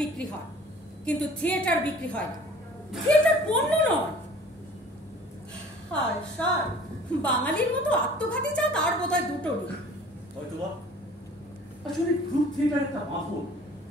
বিক্রি হয়, কিন্তু থিয়েটার বিক্রি হয় না। থিয়েটার পণ্য নয়। হায় স্যার, বাঙালির মতো আত্মঘাতী যা তার বোধহয় দুটো নেই। হয়তো বা আসলে গ্রুপ থিয়েটার একটা মাফন,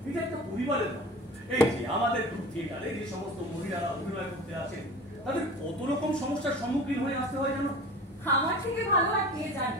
এটা একটা পরিবারের নাম। এই যে আমাদের গ্রুপ থিয়েটারে যে সমস্ত মহিলারা অভিনয় করতে আসেন, তাদের কত রকম সমস্যার সম্মুখীন হয়ে আসতে হয় জানো? আমার থেকে ভালো আর কে জানে।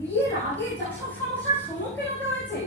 বিয়ের আগে যা সব সমস্যার সম্মুখীন হতে হয়েছে,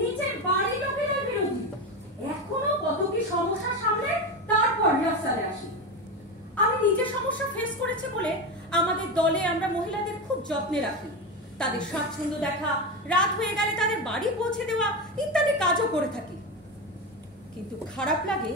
নিজের বাড়ির লোকেরাই বিরোধী, এখনো কত কি সমস্যার সামনে, তারপর রিহার্সালে আসি। আমি নিজের সমস্যা ফেস করেছি বলে আমাদের দলে আমরা মহিলাদের খুব যত্নে রাখি। তাদের স্বাচ্ছন্দ্য দেখা, রাত হয়ে গেলে তাদের বাড়ি পৌঁছে দেওয়া ইত্যাদি কাজও করে থাকি। কিন্তু খারাপ লাগে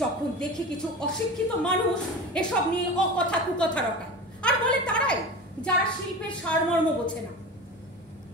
যখন দেখি কিছু অশিক্ষিত মানুষ এসব নিয়ে অকথা কুকথা রটায়, আর বলে তারাই যারা শিল্পের সারমর্ম বোঝে না।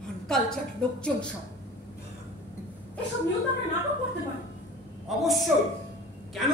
আনকালচার লোকজন সব। এসব নিয়েও তো আমরা নাটক করতে পারি। অবশ্যই। কেন?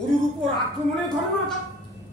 ওরুর উপর আক্রমণের ঘটনাটা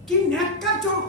কি ন্যাক্কারজনক।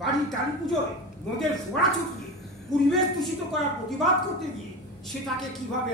বাড়ির কালী পুজোয় মদের ফোড়া ছুটিয়ে পরিবেশ দূষিত করার প্রতিবাদ করতে গিয়ে সেটাকে কিভাবে